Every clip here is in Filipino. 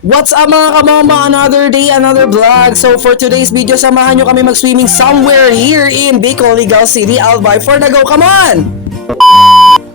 What's up mga kamama? Another day, another vlog. So for today's video, samahan nyo kami mag-swimming somewhere here in Bicol, Ligaw City, Albay. For the go, come on!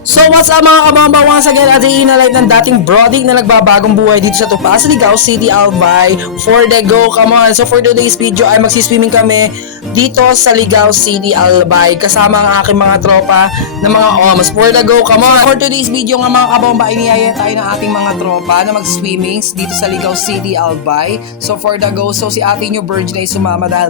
So what's up mga kamama? Once again, atin na live ng dating Brody na nagbabagong buhay dito sa Tupas, Ligaw City, Albay. For the go, come on! So for today's video ay magsiswimming kami dito sa Ligaw City, Albay. Kasama ang aking mga tropa na mga oms. For the go, come on! So for today's video nga mga kabomba, iniyaya tayo ng ating mga tropa na mag-swimming dito sa Ligaw City, Albay. So for the go, so si Ate New Virgin ay sumama dahil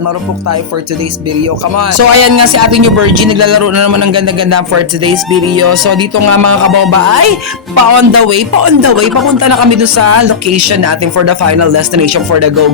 marupok tayo for today's video. Come on! So ayan nga si Ate New Virgin, naglalaro na naman ng ganda-ganda for today's video. So dito nga mga kabomba ay pa-on the way. Papunta na kami dun sa location natin for the final destination for the go.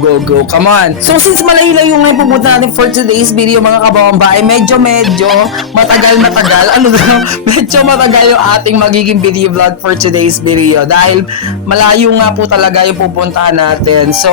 Come on! So since malayo-layo nga yung pupunta natin for today's video mga kabomba ay medyo matagal. Medyo matagal yung ating magiging video vlog for today's video dahil malayo nga po talaga yung pupuntahan natin. So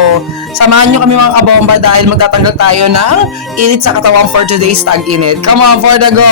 samahan nyo kami mga kabomba dahil magtatanggal tayo ng init sa katawan for today's tag-init. Come on, for the go!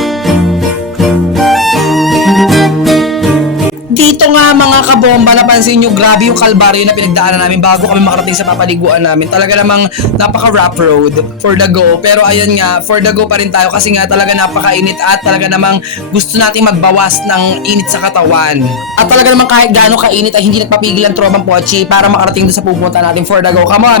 Dito nga mga kabomba, napansin nyo, grabe yung kalbaryo na pinagdaanan namin bago kami makarating sa papaliguan namin. Talaga namang napaka-rough road for the go. Pero ayun nga, for the go pa rin tayo kasi nga talaga napaka-init at talaga namang gusto nating magbawas ng init sa katawan. At talaga namang kahit gaano kainit ay hindi nagpapigil ang tropang pochi para makarating doon sa pupunta natin for the go. Come on!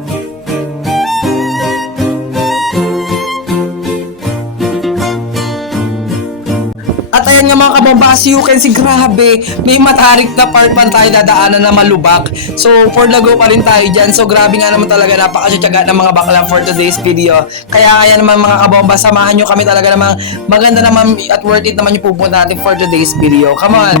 At ayan nga mga kabomba, as you can see, grabe, may matarik na part pa tayo dadaanan na malubak. So for the go pa rin tayo dyan. So grabe nga naman talaga, napakasyaga ng mga bakla for today's video. Kaya naman mga kabomba, samahan nyo kami talaga namang maganda naman at worth it naman yung pupunta natin for today's video. Come on!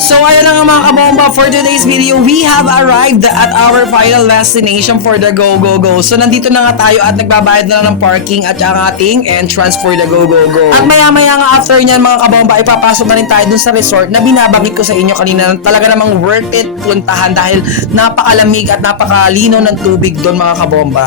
So ayun na nga mga kabomba, for today's video, we have arrived at our final destination for the go. So nandito na nga tayo at nagbabayad na lang ng parking at ang ating entrance for the go. At maya-maya nga after nyan mga kabomba, ipapasok na rin tayo dun sa resort na binabanggit ko sa inyo kanina. Talaga namang worth it puntahan dahil napakalamig at napakalinaw ng tubig dun mga kabomba.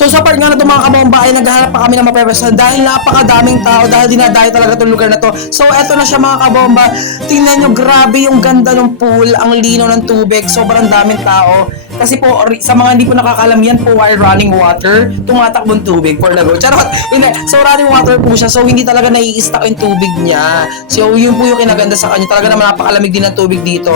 So sa part nga na ito mga kabomba ay naghahanap pa kami ng mapepesan dahil napakadaming tao dahil dinadayo talaga itong lugar na to. So eto na siya mga kabomba, tingnan nyo, grabe yung ganda ng pool, ang linaw ng tubig, sobrang daming tao. Kasi po, sa mga hindi po nakakalam, yan po ay running water, tumatakbong tubig for the go. Charot! Hindi. So running water po siya, so hindi talaga nai-stuck yung tubig niya. So yun po yung kinaganda sa kanya, talaga naman napakalamig din ng tubig dito.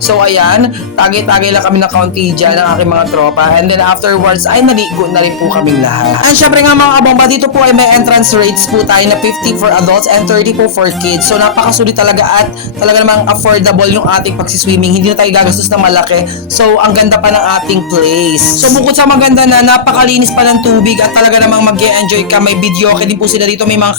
So ayan, tagay-tagay lang kami ng kaunti dyan ng aking mga tropa. And then afterwards, ay naligo na rin po kaming lahat. And syempre nga mga kabomba, dito po ay may entrance rates po tayo na 50 for adults and 30 po for kids. So napakasulit talaga at talaga namang affordable yung ating pagsiswimming. Hindi na tayo gagastos na malaki. So ang ganda pa ng ating place. So bukod sa maganda na, napakalinis pa ng tubig at talaga namang mag-e-enjoy ka. May video okay din po sila dito. May mga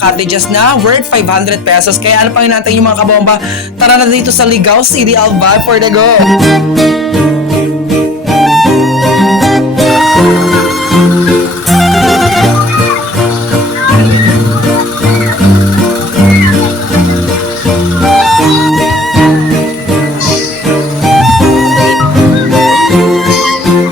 cottages na worth 500 pesos. Kaya ano pang inaantay yung mga kabomba? Tara na dito sa Ligaw City, Albay for the go!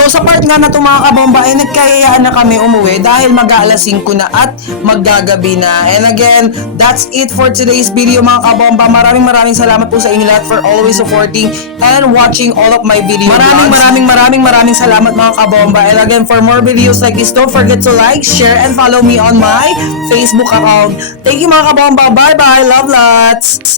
So sa part nga na ito mga kabomba ay nagkayayaan na kami umuwi dahil mag-aalas 5 na at maggagabi na. And again, that's it for today's video mga kabomba. Maraming salamat po sa inyo lahat for always supporting and watching all of my videos. Maraming salamat mga kabomba. And again, for more videos like this, don't forget to like, share, and follow me on my Facebook account. Thank you mga kabomba. Bye bye. Love lots.